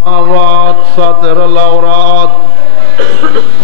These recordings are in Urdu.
السماوات ساتر العورات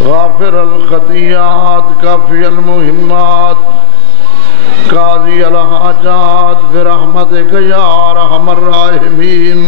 غافر الخطیات کافی المہمات قاضی الحاجات برحمتک یا ارحم الراحمین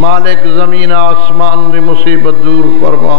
مالک زمین آسمان دی مصیبت دور فرما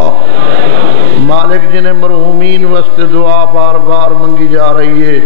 مالک جنہیں مرحومین وسط دعا بار بار منگی جا رہی ہے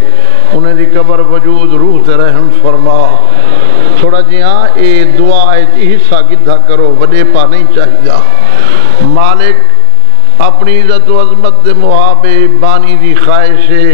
انہیں دی قبر وجود روح تے رحم فرما تھوڑا جی ہاں اے دعا حصہ گدھا کرو وڈے پا نہیں چاہیے مالک اپنی عزت و عظمت دے محابے بانی دی خواہش ہے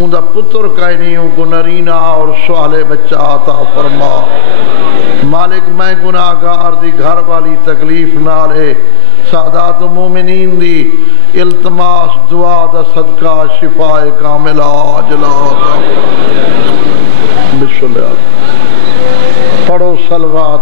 اندہ پتر کائنیوں کو نرینہ اور سوالے بچہ عطا فرما مالک میں گناہگار دی گھر والی تکلیف نالے سادات و مومنین دی التماس دعا دا صدقہ شفاء کاملہ عاجلہ بسم اللہ پڑھو صلوات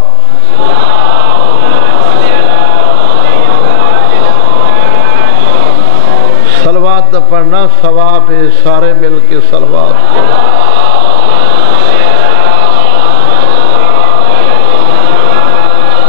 صلوات دا پڑھنا ثواب ہے سارے مل کے صلوات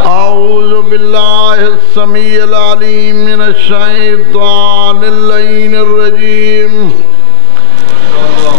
اعوذ باللہ السمیع العلیم من الشیطان اللعین الرجیم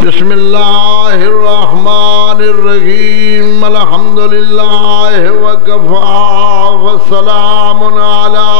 بسم اللہ الرحمن الرحیم الحمدللہ وکفا وسلام علی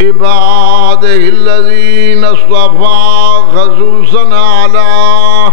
عباده الذين اصطفى خصوصا على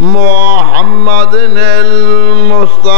محمد المصطفى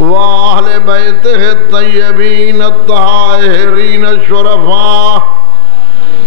وأهل بيته الطيبين الطاهرين الشرفاء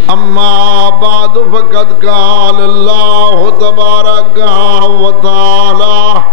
أما بعد فقد قال الله تبارك وتعالى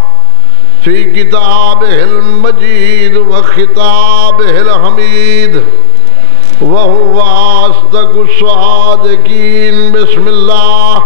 في كتابه المجيد وخطابه الحميد وهو أصدق الصادقين بسم الله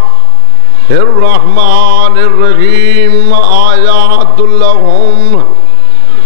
الرحمن الرحيم آيات لهم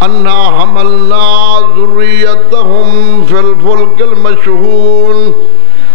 أنا حملنا ذريتهم في الفلك المشحون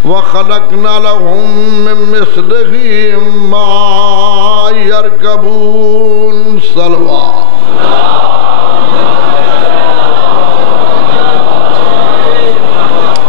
وخلقنا لهم من مثله ما يركبون صلوات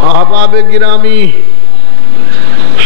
احباب گرامی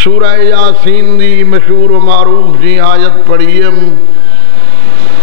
سورہ یاسین دی مشہور و معروف جی آیت پڑھیم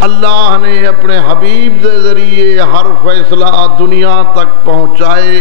اللہ نے اپنے حبیب دے ذریعے ہر فیصلہ دنیا تک پہنچائے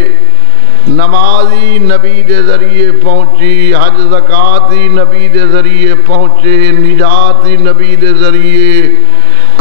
نمازی نبی دے ذریعے پہنچی حج زکاتی نبی دے ذریعے پہنچے نجاتی نبی دے ذریعے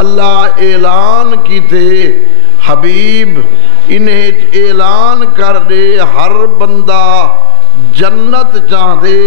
اللہ اعلان کیتے حبیب انہیں اعلان کر دے ہر بندہ جنت چاہ دے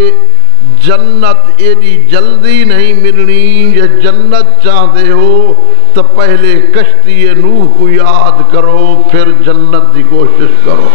جنت ایڈی جلدی نہیں ملنی یہ جنت چاہتے ہو تو پہلے کشتی نوح کو یاد کرو پھر جنت دی کوشش کرو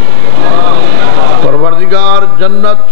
پروردگار جنت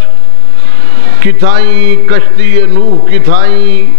کتھائیں کشتی نوح کتھائیں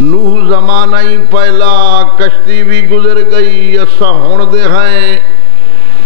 نوح زمانہ ہی پہلا کشتی بھی گزر گئی اسا ہون دے ہیں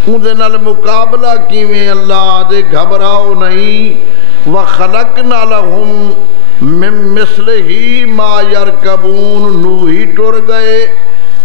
اندے نال مقابلہ کیویں اللہ دے گھبراؤ نہیں وَخَلَقْنَا لَهُمْ مِن مِثْلِهِ مَا يَرْكَبُونَ نوحی ٹر گئے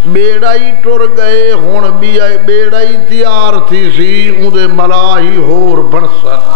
بیڑائی ٹر گئے ہون بیڑائی تیار تھی سی اندے ملاہی ہور بنسن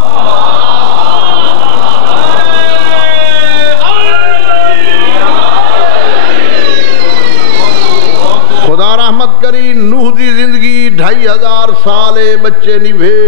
خدا رحمت کری نوح دی زندگی 2500 سالے بچے نبھے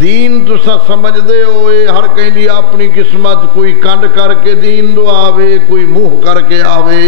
دین تو سا سمجھ دے ہوئے ہر کہیں دی اپنی قسمت کوئی کنڈ کر کے دین دو آوے کوئی منہ کر کے آوے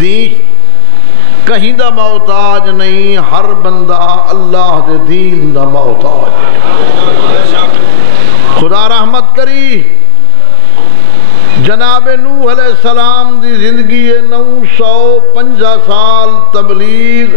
دین کہیں دا محتاج نہیں ہر بندہ اللہ دے دین دا محتاج خدا رحمت کری جناب نوح علیہ السلام دی زندگی 950 سال تبلیغ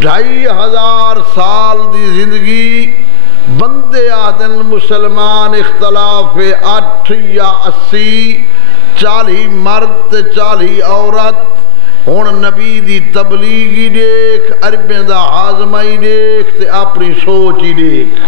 2500 سال دی زندگی بندے آدن مسلمان اختلاف 8 یا 80 40 مرد 40 عورت ہون نبی دی تبلیغی دیکھ عربیں دا حازمائی دیکھ تے اپنی سوچ ہی دیکھ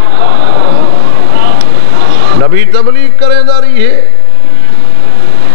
نبی تبلیغ کریں داری ہے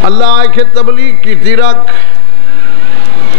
اللہ کے تبلیغ کی تھی رکھ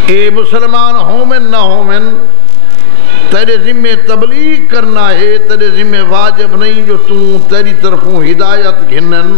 اے مسلمان ہومن نہ ہومن تیرے ذمہ تبلیغ کرنا ہے، تیرے ذمہ واجب نہیں جو تیری طرفوں ہدایت گھنن،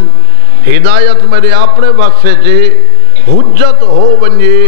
ہدایت میرے اپنے واسے جے حجت ہو ونجے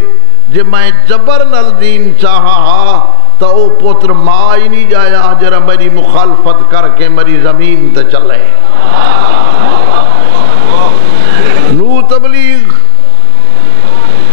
جے میں جبر نال دین چاہا تو او پتر ماں ہی نہیں جایا جرا میری مخالفت کر کے میری زمین تے چلے۔ نو تبلیغ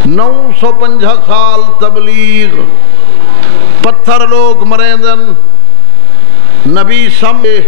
950 سال تبلیغ، پتھر لوگ مریندن، نبی سمجھے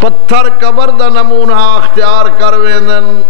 پتھر قبر دا نمونہ اختیار کرویندن،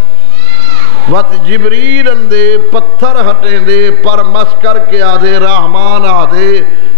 وقت جبریل اندے پتھر ہٹیں دے پر مس کر کے آدھے رحمان آدھے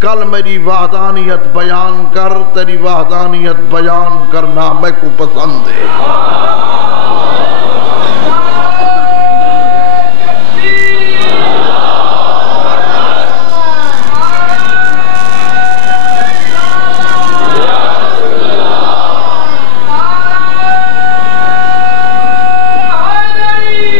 کل میری وحدانیت بیان کر، تیری وحدانیت بیان کرنا میں کو پسند ہے۔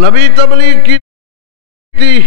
نبی تبلیغ کی تھی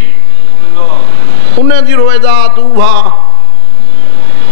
انہیں دی رویدات اوہا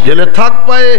جلے تھک پائے،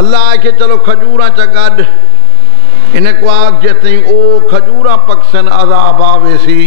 اللہ آئے کہ چلو کھجوراں چگڑ، انہیں کو آگ جیتے ہیں او کھجوراں پکسن عذاب آوے سی،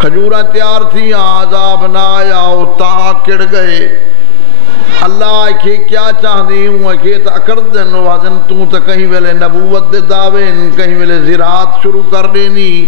کھجوراں تیار تھی عذاب نہ آیا او تاں کڑ گئے۔ اللہ کہ کیا چاہ دی ہوں کہ تاکر دن وازن تو کہیں ویلے نبوت دے دعوین، کہیں ویلے زراعت شروع کر دینی،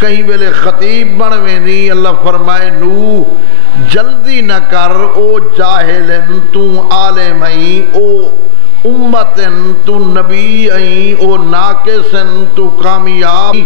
کہیں ویلے خطیب بنوینی۔ اللہ فرمائے نو جلدی نہ کر، او جاہلن تو عالم ہیں، او امتن تو نبی ہیں، او ناقصن تو کامیاب،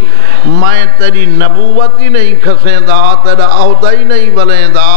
میں تیری نبوت ہی نہیں کھسیں دا، تیرا عہدہ ہی نہیں بلیں دا،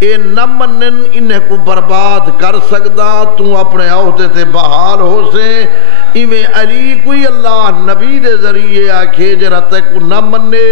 اے نہ منن انہیں کو برباد کر سکدا، تو اپنے عہدے تے بحال ہو سے۔ ایویں علی کوئی اللہ نبی دے ذریعے آکھے جرا تے کو نہ مننے،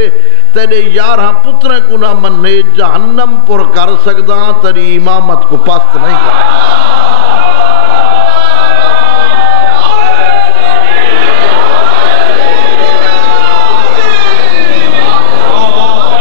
تیرے 11 پتریں کو نہ مننے، جہنم پر کر سکدا، تیری امامت کو پست نہیں کرے۔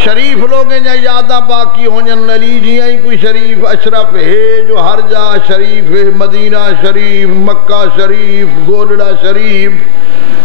شریف لوگ ہیں یادہ باقی ہونجن، علی جی ہیں کوئی شریف اشرف ہے جو ہر جا شریف ہے، مدینہ شریف، مکہ شریف، گولڑا شریف،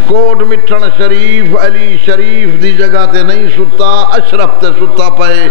کوٹ مٹھن شریف، علی شریف دی جگہ تے نہیں ستا، اشرف تے ستا پائے،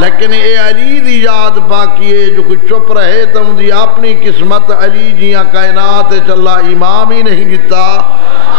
لیکن اے علی دی یاد باقی ہے جو کوئی چپ رہے تو ان دی اپنی قسمت علی جیاں کائنات چلا امام ہی نہیں دیتا۔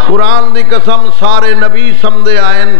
قرآن دی قسم سارے نبی سمدے آئین،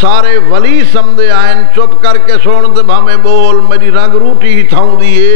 سارے ولی سمدے آئین، چپ کر کے سوند بھامے بول میری رنگ روٹی ہی تھاؤں دیئے،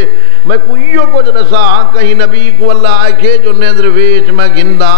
میں کوئیوں کو جلسا ہاں کہیں نبی کو اللہ آکھے جو نیندر ویچ میں گندہ،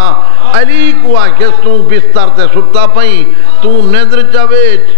علی کو آکھے تو بستر تے ستا پائیں، تو نیندر چا ویچ،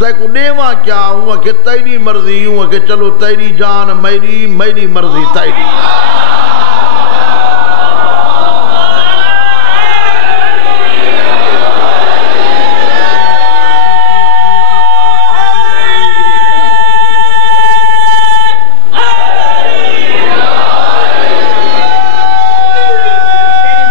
دیکھو دیواں کیا ہوں کہ تیری مرضی ہوں کہ چلو تیری جان میری، میری مرضی تیری۔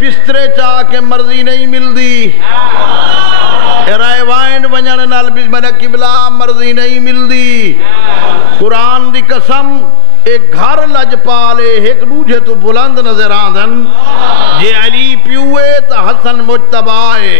بسترے چاہ کے مرضی نہیں ملدی، رائے وائنڈ بنجان نال میرا قبلہ مرضی نہیں ملدی۔ قرآن دی قسم ایک گھر لج پالے ایک دوجہ تو بلند نظر آندن، جے علی پیوئے تا حسن مجتبہ ہے،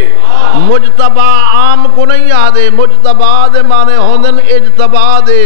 مجتبہ عام کو نہیں آدھے، مجتبہ دے مانے ہوندن اجتبہ دے،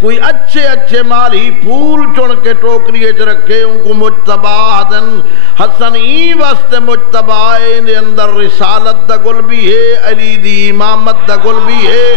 کوئی اچھے اچھے مالی پھول چن کے ٹوکریے چ رکھے ان کو مجتبہ آدن۔ حسن ای واسطے مجتبہ ہے، اندے اندر رسالت دا گل بھی ہے، علی دی امامت دا گل بھی ہے،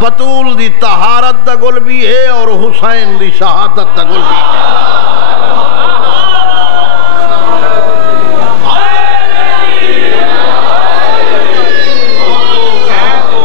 بطول دی طہارت دا گل بھی ہے، اور حسین دی شہادت دا گل بھی ہے۔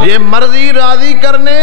یہ مرضی راضی کرنے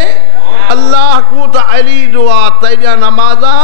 اللہ کو تا علی دعا تیجا نمازہ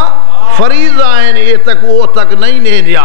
فریضہ ہیں یہ تک وہ تک نہیں نے دیا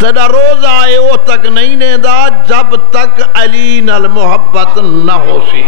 تیرا روزہ ہے وہ تک نہیں نے دا جب تک علی نال محبت نہ ہو سی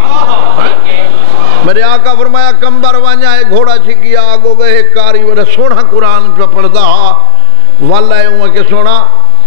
میرے آقا فرمایا کمبر وانیا ہے گھوڑا چھکیا آگو گئے کاری وڑا سونا قرآن پہ پڑھدا واللہ ہے ہوں کہ سونا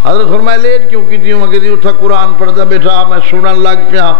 حضرت فرمایا لیٹ کیوں کی دیوں کہ دیوں تھا قرآن پڑھدا بیٹھا میں سنن لگ پیا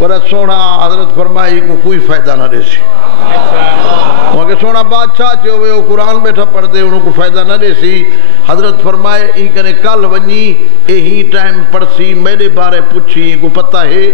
وڑا سونا حضرت فرمایا کو کوئی فائدہ نہ دے سی وہاں کہ سونا بادشاہ چھے ہوئے وہ قرآن بیٹھا پڑھ دے انہوں کو فائدہ نہ دے سی حضرت فرمائے ای کنے کل ونی یہی ٹائم پڑھ سی میرے بارے پوچھی کو پتہ ہے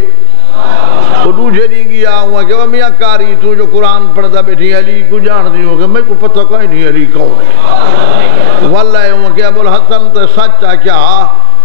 وہ دوجھے نہیں گیا ہوا کہ وہ میاں کاری تو جو قرآن پڑھتا بیٹھی علی کو جان دیوں کہ میں کو پتہ کوئی نہیں علی کون ہے واللہ ہوا کہ ابو الحسن تے سچا کیا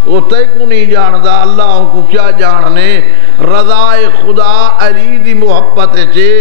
وہ تے کو نہیں جاندہ اللہ کو کیا جاننے رضا خدا علی دی محبت چھے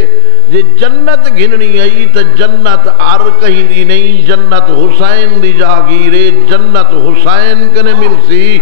جے جنت گھننی آئی تو جنت آر کہیں دی نہیں جنت حسین دی جاگیرے جنت حسین کنے مل سی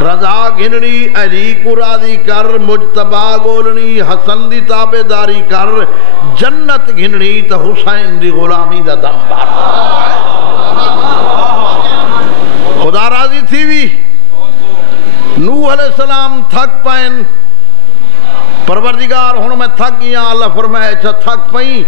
رضا گھننی علی کو راضی کر مجتبہ گولنی حسن دی تابداری کر جنت گھننی تو حسین دی غلامی دا دم بار خدا راضی تھی بھی نوح علیہ السلام تھک پائن پروردگار ہن میں تھک گیا اللہ فرمائے اچھا تھک پئی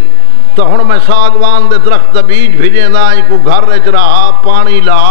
تو ہن میں ساگوان دے درخت بیج بھیجیں دا کو گھر رچ رہا پانی لا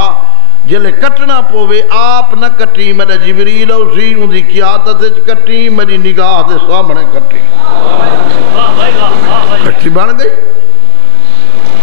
جلے کٹنا پوے آپ نہ کٹی میرا جبریل اسی ان دی قیادت کٹی میری نگاہ دے سامنے کٹی کٹی بن گئی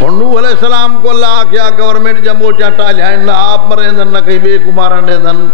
ہن نوح علیہ السلام کو اللہ کیا گورنمنٹ جمو چاٹا لائن نہ آپ مریں دن نہ کہیں بے کمارن دے دن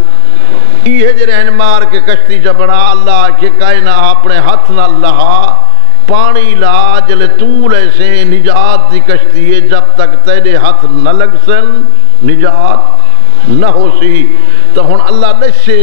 یہ جو رہنمار کے کشتی جبنا اللہ کے کائنہ اپنے ہاتھ نہ لہا پانی لا جلے طول ایسے نجات دی کشتی ہے جب تک تیرے ہاتھ نہ لگ سن نجات نہ ہو سی تو ہن اللہ دشے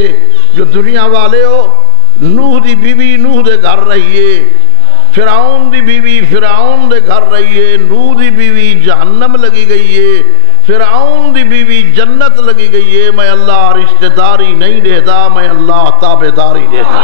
جو دنیا والے ہو نوح دی بی بی نوح دے گھر رہیے فرعون دی بی بی فرعون دے گھر رہیے نوح دی بی بی جہنم لگی گئی ہے فرعون دی بیوی جنت لگی گئی ہے میں اللہ رشتہ داری نہیں دیتا میں اللہ تابداری دیتا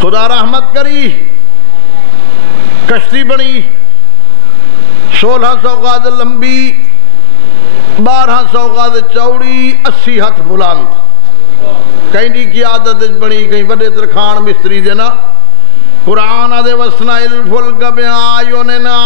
خدا رحمت کری کشتی بنی 1600 گز لمبی 1200 گز چوڑی 80 ہاتھ بلند کہیں دی کی عادت بنی کہیں بڑے درخان مستری دینا قرآن آدھے وسنا الفلک بیایوننا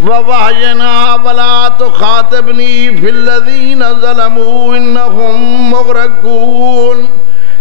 ووحینا ولا تخاطبنی فی الذین ظلموا انہم مغرقون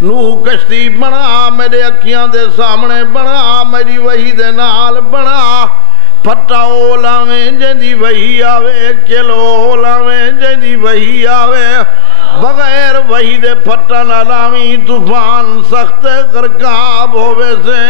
نوح کشتی بنا میرے اکھیاں دے سامنے بنا میری وحی دے نال بنا پھٹا اولاویں جیندی وحی آوے کلو اولاویں جیندی وحی آوے بغیر وحی دے پھٹا نالامی طوفان سخت غرقاب ہوئے سے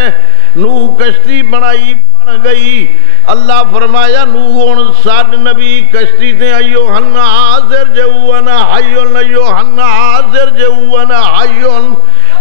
نوح کشتی بنائی بن گئی اللہ فرمایا نوح ساڈ نبی کشتی دے ایوہن حاضر جوہن حیون ایوہن حاضر جوہن حیون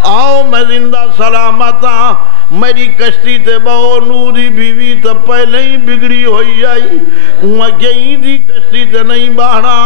آؤ میں زندہ سلامتا میری کشتی تے بہو نوری بیوی تا پہلے ہی بگڑی ہوئی آئی وہاں کہیں دی کشتی تے نہیں باہنا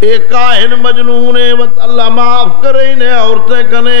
ایک کاہن مجنون ہے اللہ معاف کرے انہیں عورتیں کنے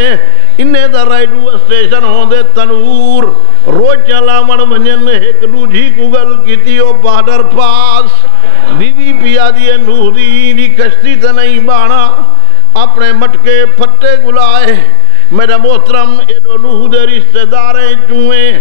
انہیں دا ریڈو اسٹیشن ہوں دے تنور روز چلا من منجن ایک دوجھی گوگل کی تیو بارڈر پاس بیوی پیا دیئے نوری دی کشتی تے نہیں باہنا اپنے مٹکے پھٹے گلائے میرا محترم ایڈو نوح دے رشتہ داریں چوئیں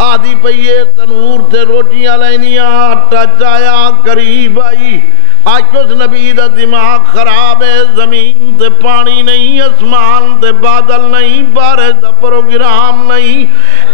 آدھی پئیے تنور تے روٹیاں لینیاں آٹا چایا قریب آئی آج کس نبی دا دماغ خراب ہے زمین تے پانی نہیں اسمان تے بادل نہیں بارش دا پروگرام نہیں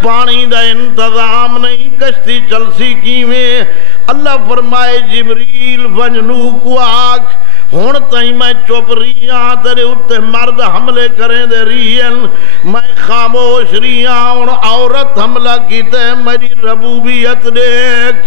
پانی دا انتظام نہیں کشتی چلسی کیویں اللہ فرمائے جبریل ونجنو کو آگ ہون تہیں میں چوپ ریاں تیرے اتے مرد حملے کریں دے ریئن میں خاموش ریاں ہون عورت حملہ کیتے میری ربوبیت دیکھ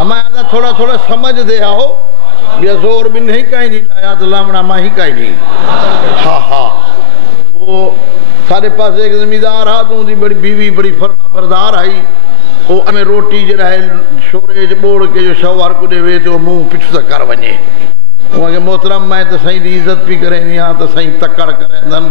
ہمیں تھوڑا تھوڑا سمجھ دے آؤ بیا زور بھی نہیں کہیں نہیں لایا تو لامنا ماں ہی کہیں نہیں ہاں ہاں وہ سارے پاس ایک زمیندار ہا تو دی بڑی بیوی بڑی فرما بردار آئی وہ ہمیں روٹی جڑا ہے شورے بوڑ کے جو شوہر کو دے وے تو منہ پچھو تک کر ونجے وہ کہ محترم میں تو صحیح دی عزت پی کریں نہیں ہاں تو صحیح تکڑ کریں دن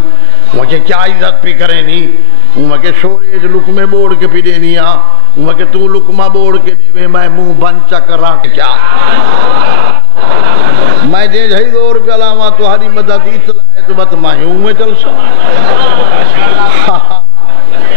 وہ کہ کیا عزت پی کریں نہیں وہ کہ شورے جو لکمے بوڑ کے پی دے نہیں ہاں وہ کہ تو لکمہ بوڑ کے دے وے میں منہ بن چکر رہا کہ کیا میں جے جہی 2 روپیہ لاما تو ہری مدد اطلاع ہے تو بات میں ہوں میں چل سا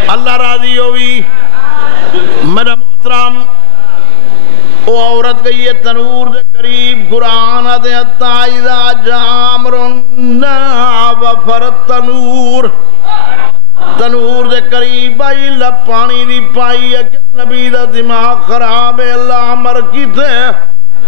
اللہ راضی ہوئی میرا محترم وہ عورت گئی ہے تنور دے قریب قرآن دے حتی اذا جامرن وفرت تنور دے قریب آئی لب پانی دی پائی ہے کہ نبی دا دماغ خراب ہے اللہ عمر کی تھے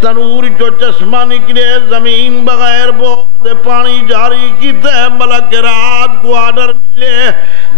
تنور جو چشمہ نکلے زمین بغیر بور دے پانی جاری کی تے ملک رات کو آڈر ملے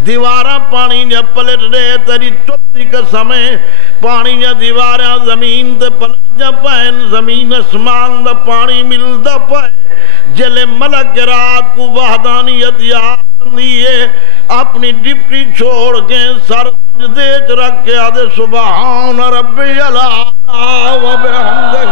دیوارہ پانی نے پلٹ دے تیری ٹوپی کا سمے پانی نے دیوارہ زمین تے پلٹ جا پائن زمین اسمان دا پانی مل دا پائے جلے ملک رات کو وحدانیت یاد لیے اپنی ڈپٹی چھوڑ کے سر سجدے چ رکھ کے آدھے سبحان ربی العالی و بحمدہ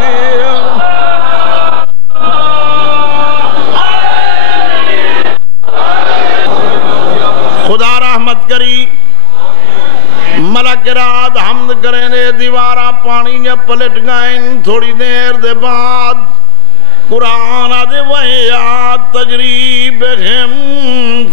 خدا رحمت کری ملک رات حمد کریں دے دیوارہ پانی نے پلٹ گئیں تھوڑی دیر دے بعد قرآن دے وحیات تجریب ہم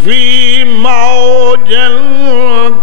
فی موجن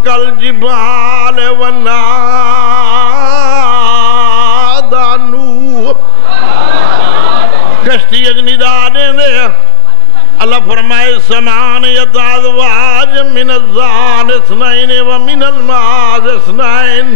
کل جبال و نادا نوح کشتی اجنیدہ دیں دے اللہ فرمائے سمانیت ازواج من الزان اثنین و من الماز اثنین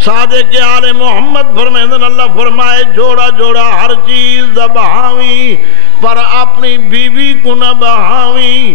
صادق آل محمد فرمائے اللہ فرمائے جوڑا جوڑا ہر چیز دا بہاوی پر اپنی بیوی کو نہ بہاوی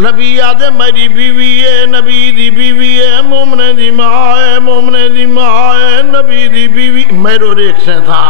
نبی آدھے میری بیوی ہے نبی دی بیوی ہے مومن دی ماں ہے مومن دی ماں ہے نبی دی بیوی میرو ریک سے تھا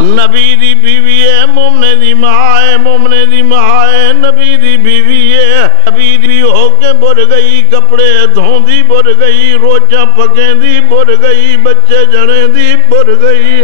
نبی دی بیوی ہے مومن دی ماں ہے مومن دی ماں ہے نبی دی بیوی ہے نبی دی ہو کے بڑھ گئی کپڑے دھون دی بڑھ گئی روچہ پکیں دی بڑھ گئی بچے جڑیں دی بڑھ گئی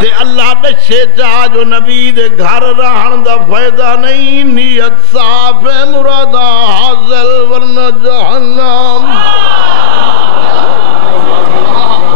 تے اللہ دشے چاہ جو نبی دے گھر رہن دا فائدہ نہیں نیت صاف ہے مرادہ حاصل ورنہ جہنم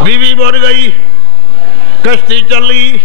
بیوی بڑھ گئی کشتی چلی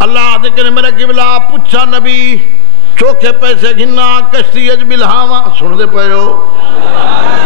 اللہ دیکھنے میرا قبلہ پوچھا نبی چوکھے پیسے گھننا کشتی اج بلہاواں سن دے پہو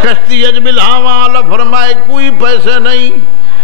کشتی اج بلہاواں اللہ فرمائے کوئی پیسے نہیں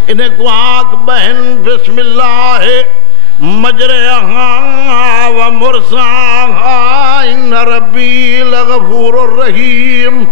انہیں کو آنکھ بہن بسم اللہ مجرہاں و مرساہاں ان ربی لغفور الرحیم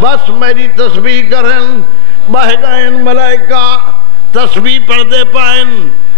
بس میری تسبیح کرن بہ گئن ملائکہ تسبیح پڑھ دے پائن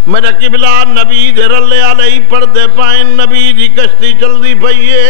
میرا قبلہ نبی دے رلے علیہ پڑھ دے پائن نبی دی کشتی چل دی پئیے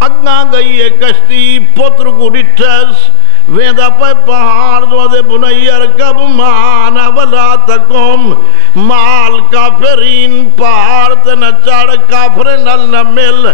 اگنا گئی ہے کشتی پتر کو ڈٹھس ویندہ پہ پہاڑ دو دے بنیر کب مانا ولا تکم مال کافرین پہاڑ تے نہ چڑھ کافر نل نہ مل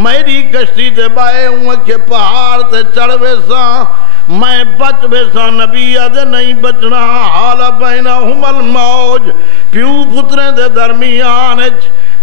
میری کشتی دے بائے ہوں کہ پہاڑ تے چڑھ ویسا میں بچ ویسا نبی آدھے نہیں بچنا حالا بینہم الموج پیو پتریں دے درمیان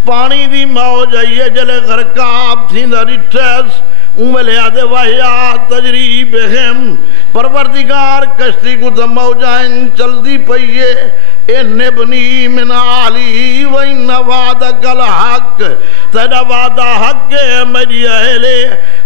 پانی دی موج آئیے جلے غرقاب تھی دا ریٹھس املے آدھے وحیات تجریب ہم پروردگار کشتی کو دا موجائن چل دی پئیے ان ابنی من آلی و ان وعدک الحق تیرا وعدہ حق ہے میری اہلے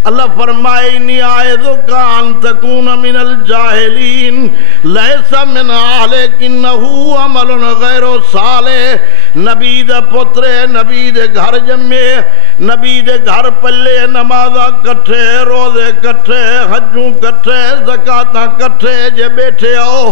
اللہ فرمائے انی آئذک ان تکون من الجاہلین لیسا من آلک انہو عمل غیر صالح نبی دے پترے نبی دے گھر جمعے نبی دے گھر پلے نمازہ کٹھے روزے کٹھے حجوں کٹھے زکاتہ کٹھے جے بیٹھے ہو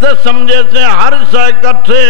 تے سمجھے سے ہر شے کٹھے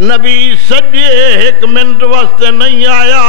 نبی سجے ایک منٹ واسطے نہیں آیا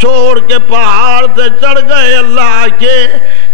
چھوڑ کے پہاڑ تے چڑھ گئے اللہ کے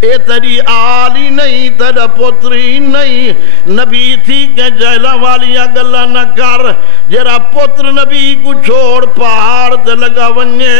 اے تیری آلی نہیں تیرا پتری نہیں نبی تھی کہ جہلا والیاں گلہ نہ کر جرا پتر نبی کو چھوڑ پہاڑ تے لگا ونجے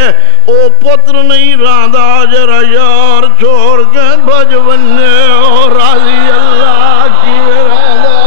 او پتر نہیں راندہ جرا یار چھوڑ کے بھج ونجے او راضی اللہ کی راندہ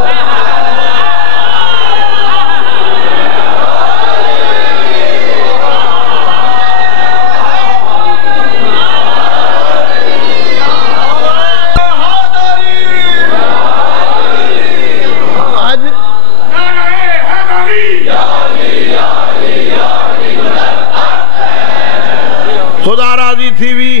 خدا راضی تھی بھی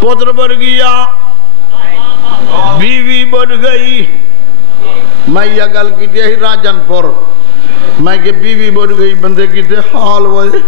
پتر بڑھ گیا بیوی بڑھ گئی میں یہ گل کی تھی راجن پور میں کہ بیوی بڑھ گئی بندے کی تھی حال ہوئے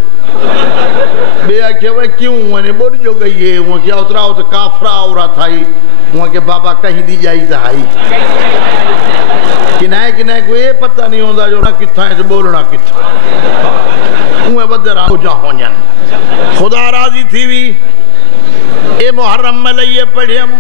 بے آکھے وہ کیوں ہوئے بڑھ جو گئی ہے وہ کیا اترا ہو تو کافرہ ہو رہا تھا ہی وہ کہ بابا کہیں دی جائی تھائی کنائے کو یہ پتہ نہیں ہوندہ جو نہ کتھا ہے تو بولنا کتھا انہیں بدر آہو جا ہونین خدا راضی تھی بھی اے محرم میں لئیے پڑھیم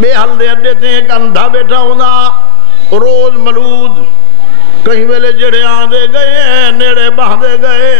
بے حل دے اڈے تھے ایک اندھا بیٹھا ہونا روز ملود کہیں ویلے جڑے آندے گئے نیڑے باندے گئے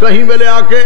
کہیں ویلے آکے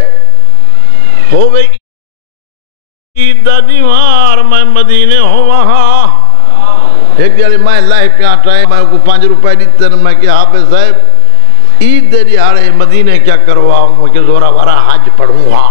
ہووے عید دا دیوار میں مدینے ہوں وہاں ایک جڑے میں اللہ پیانٹ آئے میں کو 5 روپے دیتے میں کہ حافظ صاحب عید دے دیہاڑے مدینے کیا کرواؤں میں کہ زورا ورا حج پڑھوں ہاں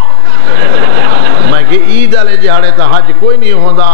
میں کہ عید والے دیہاڑے تا حج کوئی نہیں ہوندا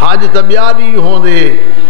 حج تبیاری ہوندے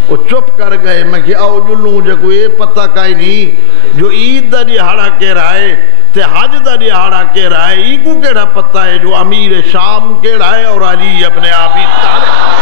وہ چپ کر گئے میں کہ آؤ جلوں جو کوئی پتہ کائی نہیں جو عید دا دیہاڑا کے رائے تے حج دا دیہاڑا کے رائے ای کو کیڑا پتہ ہے جو امیر شام کے رائے اور علی ابن ابی طالب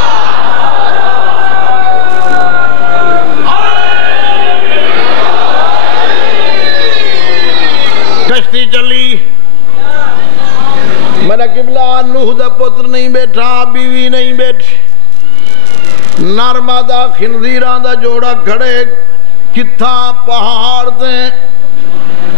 کشتی چلی میرا قبلہ نوح دا پتر نہیں بیٹھا بیوی نہیں بیٹھی نرما دا خنزیران دا جوڑا کھڑے کتھا پہاڑ دیں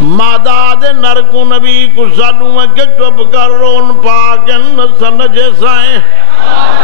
مادہ دے نرکو نبی کو ساڑوں میں کہ چپ کر رون پاکن سنجے سائیں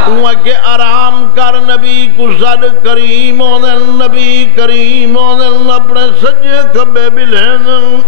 اوہ کہ آرام کر نبی کو ساڑ کریم ہوندن نبی کریم ہوندن اپنے سجے کھبے بلہن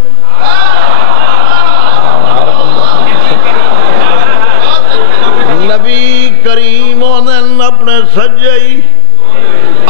نبی کریم ہوندن اپنے سجے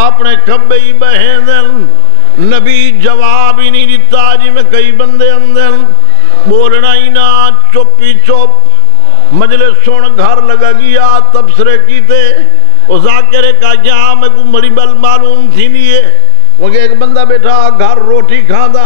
اپنے کھبے بہندن نبی جواب ہی نہیں دیتا جی میں کئی بندے اندر بولنا ہی نہ چپی چپ مجلس سن گھر لگا گیا تبصرے کی تھے وہ ذاکرے کا کیا میں کو مری بل معلوم تھی نہیں ہے وہ کہ ایک بندہ بیٹھا گھر روٹی کھاندہ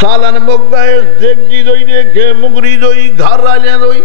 سالن مک گئے دیکھ جی دوئی دیکھے مگری دوئی گھر رالیں دوئی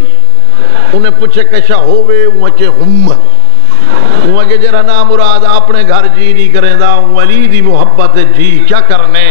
انہیں پوچھے کیسا ہوئے وہاں چے ہم وہاں کے جرہ نام مراد اپنے گھر جی نہیں کریں دا ولی دی محبت جی کیا کرنے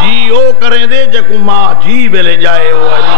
جی او کریں دے جکو ماں جی بلے جائے وہ علی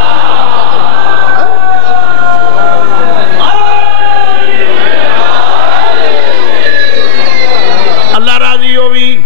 اللہ راضی ہوئی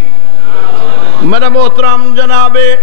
میرا محترم جنابے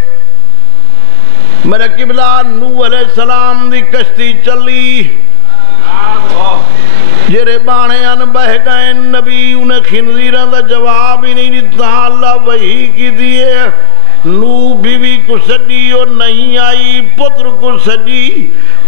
میرا قبلہ نوح علیہ السلام دی کشتی چلی جرے بانے ان بہ گئے نبی انہیں خنزیران دا جواب ہی نہیں دیتا اللہ وہی کی دیئے نوح بیوی کو سڈی اور نہیں آئی پتر کو سڈی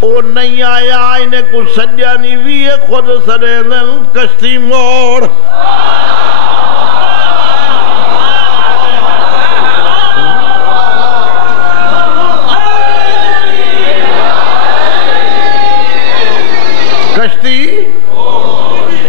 اور نہیں آیا انہیں کو سڈیا نہیں بھی خود سڑے دن کشتی موڑ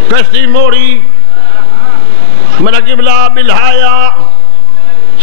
کشتی موڑی میرا قبلہ بلہایا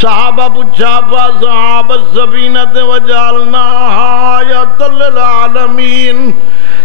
صحابہ پچھا فاصحاب السفینۃ وجعلناہا آیۃ للعالمین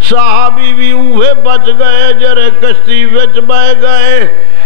صحابی بھی اوہے بچ گئے جرے کشتی وچ بہ گئے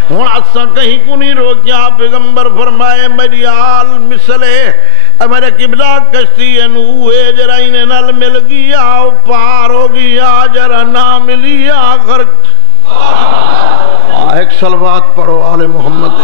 ہون اساں کہیں کو نہیں روکیا پیغمبر فرمائے میری آل مثلے میرے قبلہ کشتی انوہے جرہ انہیں نل مل گیا پار ہو گیا جرہ نہ ملی آخر ایک صلوات پڑھو آل محمد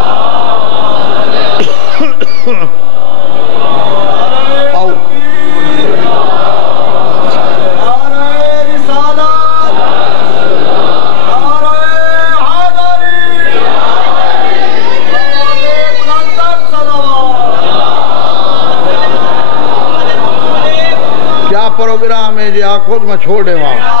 میں چھوڑ دے وہاں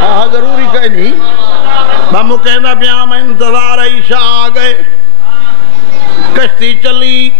ہاں ضروری کہیں نہیں بامو کہنا بیاں میں انتظار عیشہ آ گئے کشتی چلی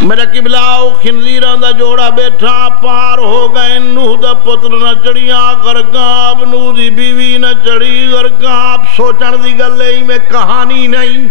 میرا قبلہ خنزیران دا جوڑا بیٹھا پار ہو گئے نوح دا پتر نہ چڑیاں غرقاب نوح دی بیوی نہ چڑی غرقاب سوچن دی گلے میں کہانی نہیں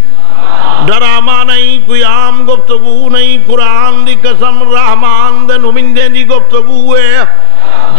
ڈرامہ نہیں کوئی عام گفتگو نہیں قرآن دی قسم رحمان دے نمندے دی گفتگو ہے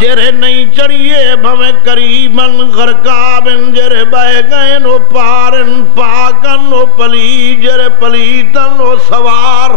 جرے نہیں چڑیے بھویں قریباً غرقابن جرے بے گئے نو پارن پاکن نو پلی جرے پلیتن نو سوار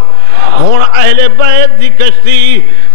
ہون اہل بیت دی کشتی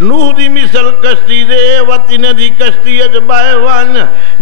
نوح دی مثل کشتی دے وطن دی کشتی اج بے ون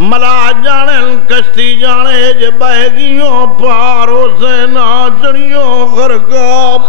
ملا جانن کشتی جانے جے بے گیوں پارو سے نا چڑیوں غرقاب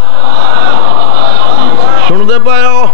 سن دے پائیو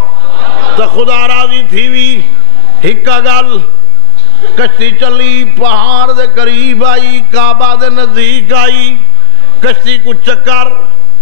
تا خدا راضی تھی وی ہکا گل کشتی چلی پہاڑ دے قریب آئی کعبہ دے نزدیک آئی کشتی کو چکر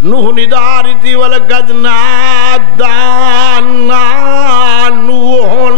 نوح نداری تھی وَلَقَدْ نَادَانَا نُوحٌ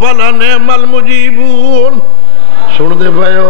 فَلَنِعْمَ الْمُجِيبُونَ سن دے بھائیو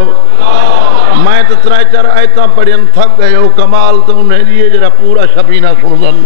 میں تو ترائے چار آیتاں پڑھیں تھک گئے ہو کمال تو انہیں لیے جرا پورا شبینہ سن دن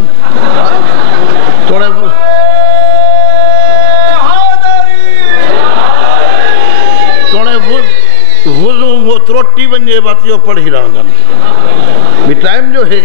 توڑے وضو وہ تروٹی بنجے باتیوں پڑھی رہا گا بھی ٹائم جو ہے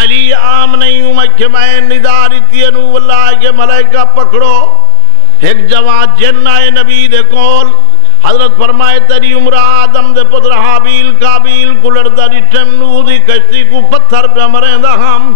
علی عام نہیں ہوں کہ میں نداری تینو اللہ کے ملائکہ پکڑو ایک جوان جن آئے نبی دے کول حضرت فرمائے تری عمر آدم دے پتر حابیل قابیل کلر داری ٹھنو دی کشتی کو پتھر پہ مرین دا ہم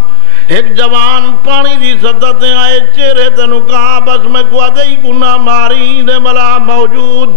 ایک جوان پانی دی صدتیں آئے چہرے تنو کہا بس میں کو دئی گناہ ماری دے ملا موجود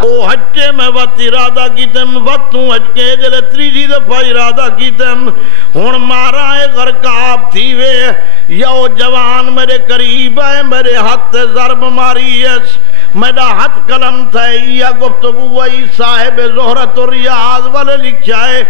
او ہچے میں وقت ارادہ کیتم وقتوں ہچکے جلے تریجی دفعہ ارادہ کیتم ہون مارائے غرقاب تھی وے یو جوان میرے قریب ہے میرے ہاتھ ضرب ماری ہے میرا ہاتھ قلم تھا یا گفتگو وہی صاحب زہرت و ریاض والے لکھائے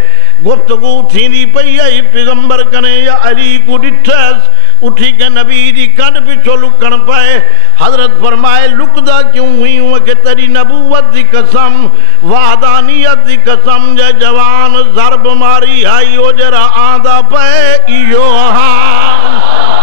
گفتگو تھی دی پئی ہے پیغمبر کنے یا علی کو ڈٹھس اٹھی کے نبی دی کن پیچھو لکن پائے حضرت فرمائے لکدہ کیوں ہوئی ہوں کہ تیری نبوت دی قسم وعدانیت دی قسم جے جوان ضرب ماری آئی ہو جرا آندہ پائے ایو ہاں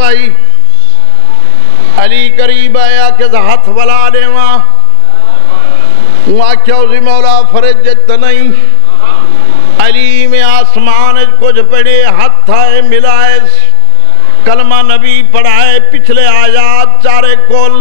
بھائی علی قریب آیا کہ ہاتھ ولا دے وہاں کیا اسی مولا فرج جت نہیں علی میں آسمان کچھ پڑے ہاتھ آئے ملائز کلمہ نبی پڑھائے پچھلے آیات چارے کل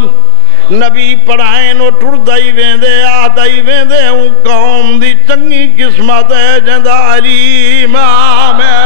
نبی پڑھائیں نو ٹر دائی ویندے آدائی ویندے ہوں قوم دی چنگی قسمت ہے جندہ علی امام ہے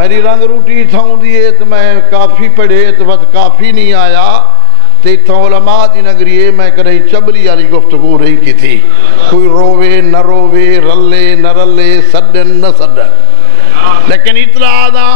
میری رنگ روٹی تھاؤں دیئے تو میں کافی پڑھے تو بس کافی نہیں آیا تے تھاؤں علماء دی نگریے میں کریں چبلی علی گفتگو رہی کی تھی کوئی روے نہ روے رلے نہ رلے سڈن نہ سڈن لیکن اطلاع دا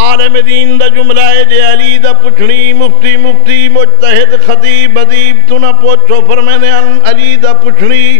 عالم دین دا جملہ ہے جے علی دا پچھنی مفتی مجتہد خطیب ادیب تو نہ پوچھو فرمینے علی دا پچھنی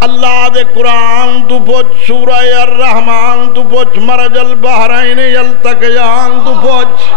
اللہ دے قرآن تو پوچھ سورہ الرحمن تو پوچھ مرج البحرین یلتقیان تو پوچھ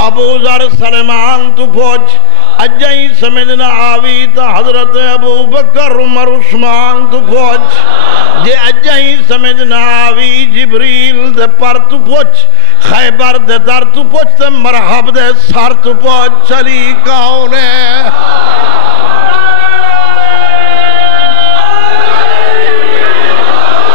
ابو ذر سلمان تو پوچھ اجائی سمجھنا آوی تا حضرت ابو بکر عمر عثمان تو پوچھ جے اجائی سمجھنا آوی جبریل دے پر تو پوچھ خیبر دے در تو پوچھ تے مرحب دے سر تو پوچھ چلی کون ہے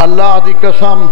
اللہ دی قسم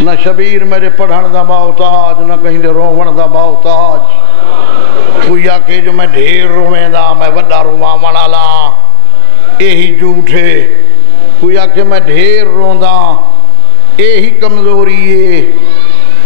نہ شبیر میرے پڑھن دا محتاج نہ کہیں دے روون دا محتاج کوئی آکے جو میں ڈھیر رویں دا میں وڈا رواں والا یہی جھوٹے کوئی آکے میں ڈھیر روں دا یہی کمزوری ہے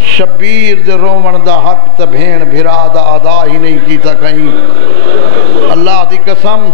شبیر دے رومن دا حق تا بھین بھرا دا ادا ہی نہیں کیتا کہیں اللہ دی قسم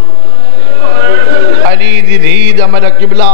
علی دی دھی دا میرا قبلہ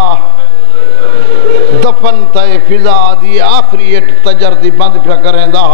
دفن تے فضا دی آخری تجر دی بند پہ کریں دا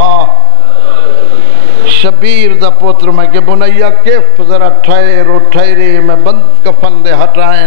شبیر دا پوتر میں کہ بنیا کیف ذرا ٹھہرے میں بند کفن دے ہٹائیں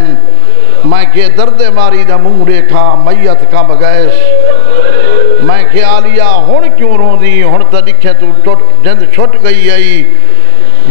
میں کہ درد ماری دا مونڈے کھا میت کا بگیس میں کہ آلیا ہون کیوں رون دی ہون تا دکھے تو جند چھوٹ گئی آئی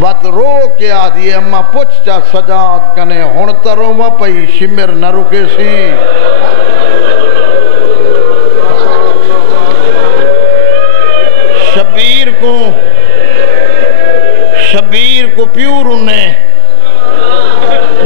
بات رو کے آدھی اما پوچھ چا سجاد کنے ہون تا رو ما پئی شمر نہ رکے سی شبیر کو پیور انہیں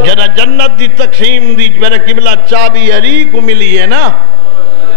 جنہ جنت دی تقسیم دی میرے قبلہ چابی علی کو ملی ہے نا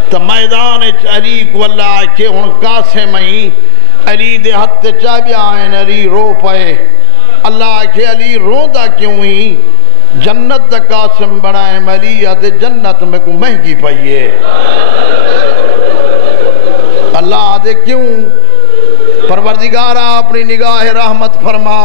تو میدان علی کو اللہ کے ان کاسے میں علی دے ہتھ چابی آئین علی رو پائے اللہ کے علی رو دا کیوں ہی جنت دا قاسم بڑھائیں علی دے جنت میں کو مہنگی پائیے اللہ دے کیوں پروردگارہ اپنی نگاہ رحمت فرما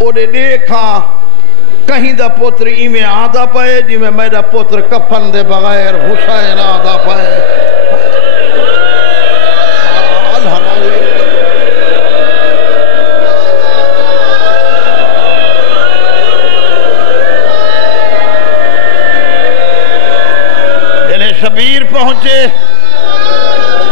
اوڑے دیکھا کہیں دا پوتر ایمیں آدھا پائے جی میں میرا پوتر کفن دے بغیر حسین آدھا پائے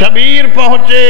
شبیر پہنچے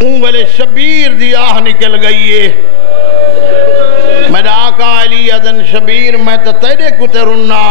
اون والے شبیر دی آہ نکل گئی ہے میرا آقا علی ادن شبیر میں تا تیرے کتے رننا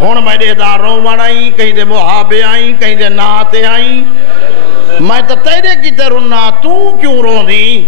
ہون میرے دا رومن آئیں کہیں دے محابے آئیں کہیں دے ناتے آئیں میں تا تیرے کتے رننا تو کیوں رون دی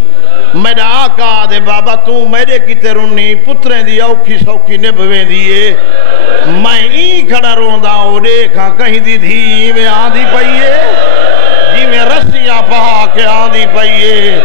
میرا آقا دے بابا تو میرے کتے رننی پتریں دی اوکھی سوکھی نبویں دیئے میں این کھڑا رون دا او دیکھا کہیں دی دھی میں آندھی پئیے جی میں رسیاں پہا کے آندھی پئیے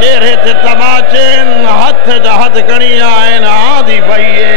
چہرے تے تماچے ہتھ جہد کنی آئین آندھی پئیے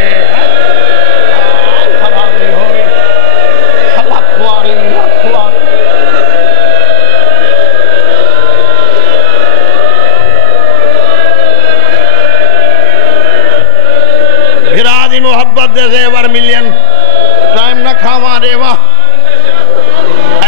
بھرادی محبت دے زیور ملین ٹائم نہ کھاواں دیوا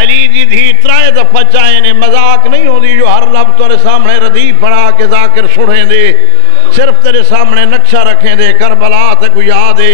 علی دی دھی ترائے دفعہ چاہینے مذاق نہیں ہو دی جو ہر لفظ تورے سامنے ردیف بڑھا کے ذاکر سڑھیں دے صرف تیرے سامنے نقشہ رکھیں دے کربلا تے کوئی آدھے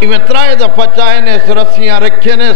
ایویں ترائے دفعہ چاہینے رسیاں رکھینے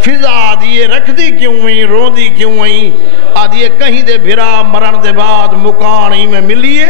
فضا آدھیے رکھ دی کیوں ہوئی رو دی کیوں ہوئی آدھیے کہیں دے بھرا مرن دے بعد مکان ایویں ملیے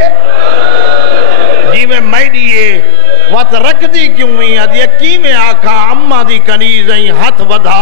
جیویں میڈیے وات رکھ دی کیوں ہوئی آدھیے کی میں آکھا اممہ دی کنیز ہیں ہاتھ بدھا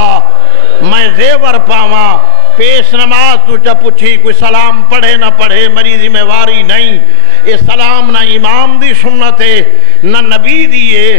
میں زیور پاواں پیش نماز تو چا پوچھی کوئی سلام پڑھے نہ پڑھے مریضی میں واری نہیں یہ سلام نہ امام دی سنت ہے نہ نبی دیئے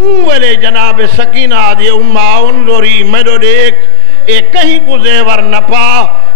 اولے جناب سکینہ دیئے امہ انظری میرو دیکھ اے کہیں کو زیور نہ پا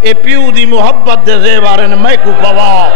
اے پیو دی محبت دے زیورن میں کو پوا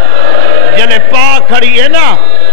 جلے پا کھڑی ہے نا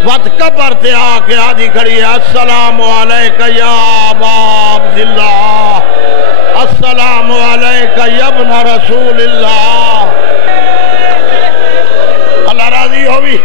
وقت قبر تے آکے آدھی کھڑی ہے السلام علیکہ یا ابا عبداللہ السلام علیکہ یا ابن رسول اللہ اللہ راضی ہوئی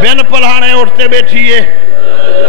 بین پلہانے اٹھتے بیٹھئے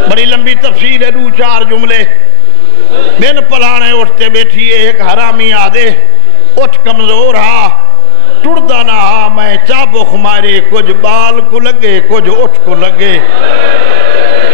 بڑی لمبی تفصیل ہے دو چار جملے بین پلہانے اٹھتے بیٹھئے ایک حرامی آدھے اٹھ کمزور ہا ٹردہ نہ ہا میں چابخ مارے کچھ بال کو لگے کچھ اٹھ کو لگے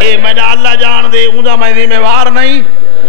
اے میرا اللہ جان دے اوندا میں ذمہ وار نہیں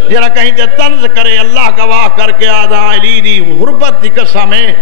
جرا کہیں تے طنز کرے اللہ گواہ کر کے آدھا علی دی غربت دی قسمیں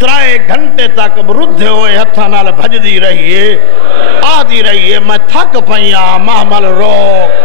ترائے گھنٹے تک برد ہوئے ہتھا نال بھج دی رہیے آدھی رہیے میں تھک پہیاں محمل روک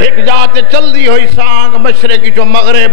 ایک جاتے چل دی ہوئی سانگ مشرقی جو مغرب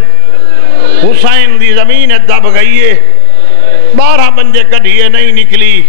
حسین دی زمین دب گئی ہے 12 بندے کڑھیے نہیں نکلی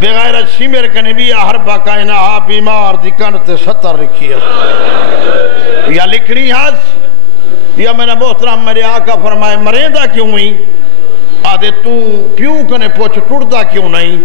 بغیر سمر کنے بھی ہر باقائنہ بیمار دی کنتے 70 رکھی ہے یا لکھنی ہاتھ یا میرا محترم میرے آقا فرمائے مریندہ کیوں ہی آدھے تو پیو کنے پوچھ ٹوڑتا کیوں نہیں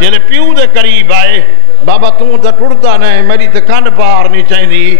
جلے پیو دے قریب آئے بابا تو ٹوڑتا نہیں میری تے کھنڈ پار نہیں چاہی دی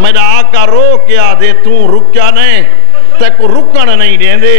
میرا آقا رو کے آدھے تو رکیا نہیں تے کو رکن نہیں دیں دے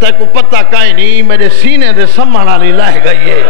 تے کو پتہ کہیں نہیں میرے سینے دے سمانا لی لہ گئی ہے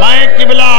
میں قبلہ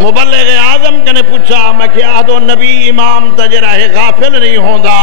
مبلغ اعظم کنے پوچھا میں کہ آدھو نبی امام تجرہ غافل نہیں ہوندہ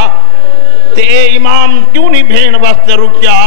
تے اے امام کیوں نہیں بھین واسطے رکیا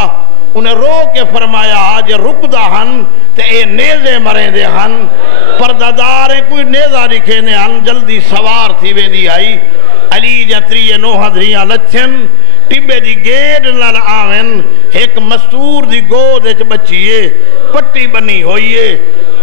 انہیں رو کے فرمایا آج رک دا ہن تے اے نیزے مریں دے ہن پرداداریں کوئی نیزہ رکھے نے ہن جلدی سوار تھی ویندی آئی علی جتری نوہ دریاں لچھن ٹبے دی گیڑ لال آوین ایک مستور دی گود اچ بچیے پٹی بنی ہوئیے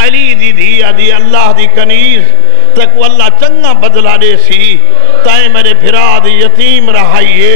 علی دی دیا دی اللہ دی کنیز تک وہ اللہ چنگا بدلا دے سی تائیں میرے بھرا دی یتیم رہائیے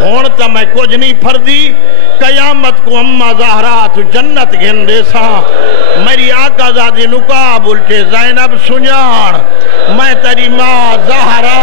ہونتا میں کچھ نہیں پھردی قیامت کو اممہ زہرات جنت گھن دے سا میری آقا زادی نقاب الٹے زینب سنیان میں تیری ماں زہرا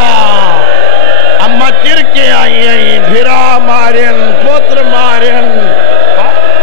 اممہ چرکے آئی ہیں بھرا مارن پتر مارن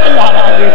اللہ راضی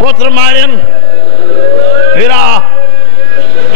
پتر مارن بھرا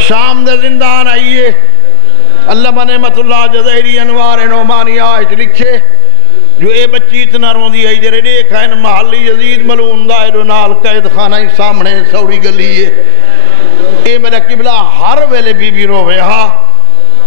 شام دے زندان آئیے اللہ نعمت اللہ جزائری انوار نعمانی آئیت لکھے جو اے بچی اتنا رون دی آئی جرے دیکھا ان محلی یزید ملون دائر نال قید خانہ ہی سامنے سوڑی گلی ہے اے میرا قبلہ ہر ویلے بی بی روے ہاں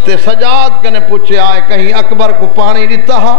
تے سجاد کنے پوچھے آئے کہیں اکبر کو پانی دیتا ہاں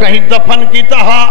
کہیں دفن کیتا ہاں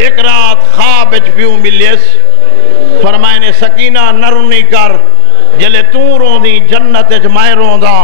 ایک رات خواب اچ پیوں ملیس فرمائے نے سکینہ نرونی کر جلے تو رون دی جنت اچ مائے رون دا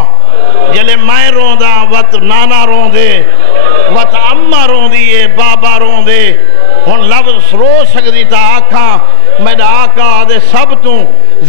جلے مائے رون دا وط نانا رون دے وط اممہ رون دیئے بابا رون دے ہن لفظ رو سکتی تا آکھاں میرا آقا دے سب تو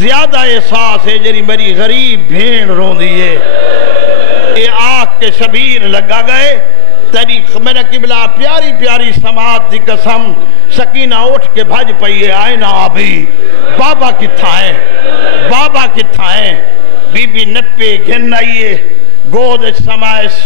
زیادہ احساس ہے جری میری غریب بھین رون دیئے اے آنکھ کے شبیر لگا گئے تیری میرا قبلہ پیاری پیاری سماعت دی قسم سکینہ اٹھ کے بھج پئیے آئینہ آبی بابا کتھا ہے بابا کتھا ہے بی بی نپے گھن آئیے گود سمائش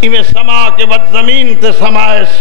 ایویں سما کے بعد زمین تے سمائش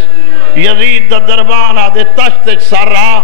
یزید دا دربان آدھے تشت سر رہا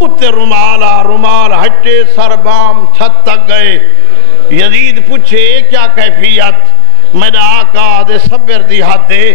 اتے رومال ہٹے سر بام چھت تک گئے یزید پوچھے کیا کیفیت میرا آقا آدھے صبر دی حد دے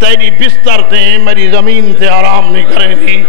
تیری بستر دیں میری زمین تے آرام نہیں کریں دی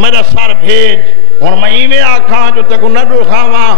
میرا سر بھیج اور میں ایویں آکھاں جو تک نڈو خواہاں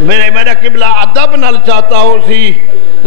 میرا قبلہ عدب نل چاہتا ہو سی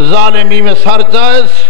ظالمی میں سر چائس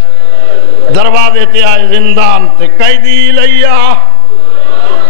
دروازے تے آئے زندان تے قیدی لیا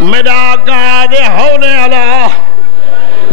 میرا آقا آدھے حولے علا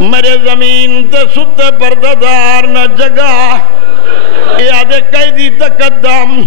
میرے زمین تے ستے پرددار نہ جگہ اے آدھے قیدی تقدم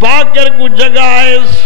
باکر کو جگائز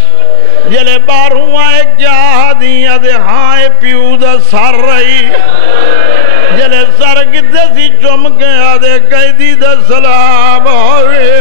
جلے باروں آئے کیا دیا دے ہائے پیو دا سر رہی جلے سر کتے سی چمکے آدھے قیدی دا سلام ہوئے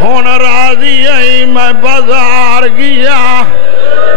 ہون راضی آئی میں بازار گیا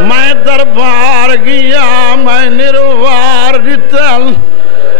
میں دربار گیا میں نروار جتل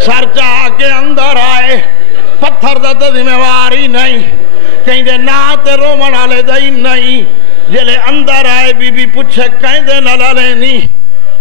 سر چاہ کے اندر آئے پتھر دا ذمہواری نہیں کہیں دے ناتے رومن آلے دائی نہیں جلے اندر آئے بی بی پوچھے کہیں دے نہ لینی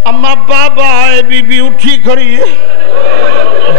اما بابا آئے بی بی اٹھی کھڑی ہے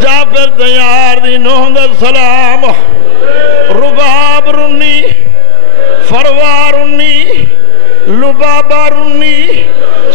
جا پھر دیار دی نوہد سلام رباب رنی فروار رنی لبابا رنی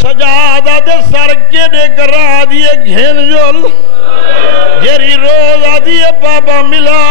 سجادہ دے سر کے دے کرا دیے گھن جول جری روزہ دیے بابا ملا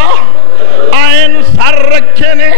آئین سر رکھے نے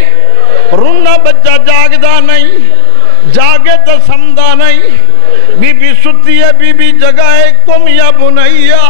رنہ بچہ جاگدہ نہیں جاگے تو سمدہ نہیں بی بی ستی ہے بی بی جگائے کم یا بنائیا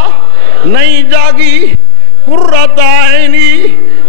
نہیں جاگی قررت آئینی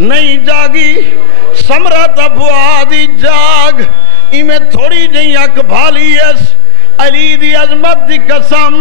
نہیں جاگی سمرت فؤادی جاگ میں تھوڑی جی اک بھالیس علی دی عظمت دی قسم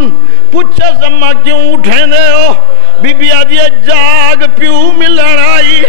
پوچھے سما کیوں اٹھیں دے ہو بی بی آدھیے جاگ پیو ملن آئی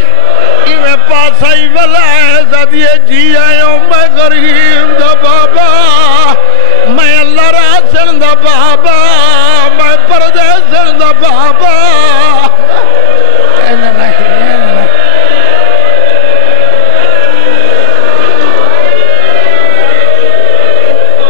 میں پاسائی ولائے زدیے جی آئیوں میں غریب دا بابا میں اللہ راسن دا بابا میں پردیسن دا بابا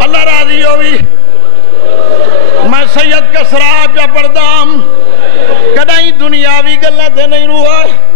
اللہ راضی ہوئی میں سید کسرا پہ پردام کدائیں دنیاوی گلہ دے نہیں روح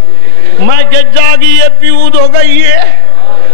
میں کہ جاگی یہ پیود ہو گئی ہے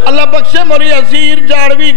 اللہ بخشے موری عزیر جاڑوی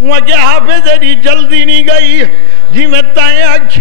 میں کہ حافظ دی جلدی نہیں گئی جی میں تائیں اکھ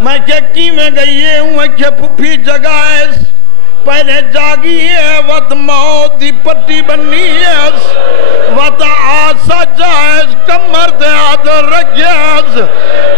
میں کہ کی میں گئی ہے میں کہ پھپھی جگائز پہلے جاگی ہے وقت موت دی پٹی بنی ہے وقت آسا جائز کمر دے آدھر رکھیز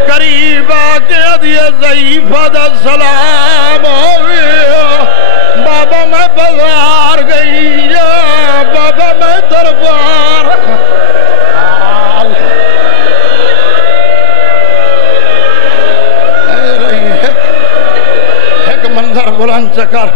قریب آکے ادھیے ضعیفہ دا سلام ہوئی بابا میں بازار گئی بابا میں دربار ایک منظر بلند چکر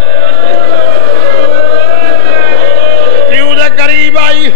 پیو دے قریب آئی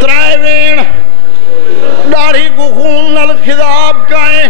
ترائے وین داڑھی کو خون نل خضاب کائیں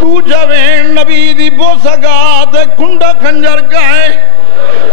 دوجہ وین نبی دی بوسگات کھنڈا کھنجر کائیں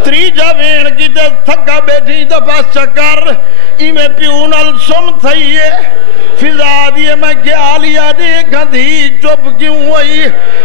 تریجہ وین کی تے تھکا بیٹھی دپاس چکر میں پیونل سم تھئیے فضا دیئے میں کیا لیا دیکھا تھی چپ کیوں ہوئی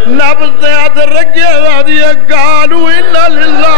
نبض دیات رکھے دیئے قالو انا للہ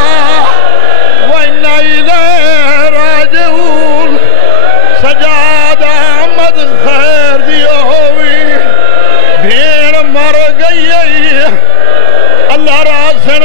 و انا الیہ راجعون سجاد احمد خیر دیو ہوئی بھیڑ مر گئی اللہ راسن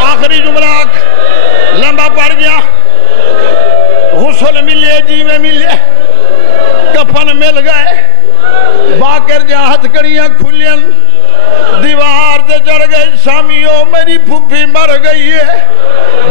آخری جملہ لمبا پڑ گیا غسل ملے جی میں ملے کفن مل گئے باکر جہاں ہتھ کریاں کھلین دیوار تے چڑھ گئے شامیوں میری پھوپھی مر گئی ہے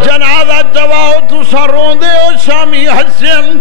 جنازہ چواؤ تو سروں دے او شامی حسین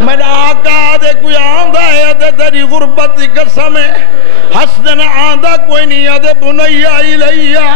میرا آقا دے کوئی آندہ ہے دے تیری غربت دی قسم ہے حسن آندہ کوئی نہیں ہے دے بنیا الیہ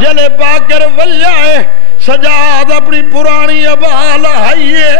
جلے باکر ولیہ ہے سجاد اپنی پرانی ابال آئیے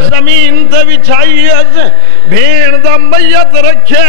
زمین تے بچھائیے بھیڑ دا میت رکھے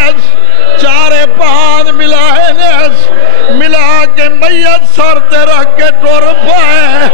چارے پان ملائے نیس ملا کے میت سر تے رکھ کے ٹور پائے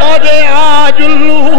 اودے آج اللہ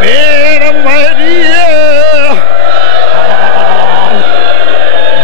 بھیڑ میری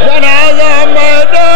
جنازہ میرے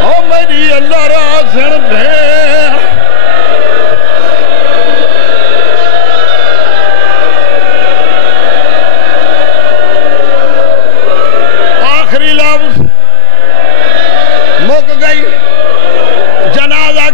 او میری اللہ راسن بھیڑ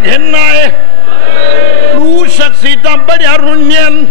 گھنائے دو شخصیتاں بڑیا رنین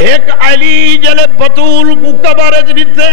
ایک علی جلے بطول کو کبرج دیتے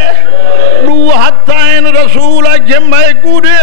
دو حتائن رسول گھمائے کودے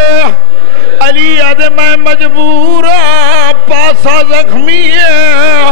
علی آدھے میں مجبورا پاسا زخمی ہے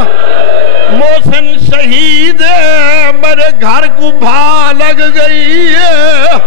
محسن شہید ہے میرے گھر کو بھا لگ گئی ہے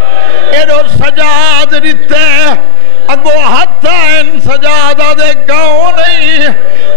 ایڈو سجاد دیتے اگو حتائن سجادہ دے کاؤں نہیں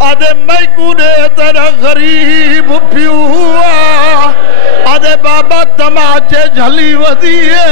آدھے میں کودے تیرا غریب پیوا آدھے بابا تماچے جھلی ودیے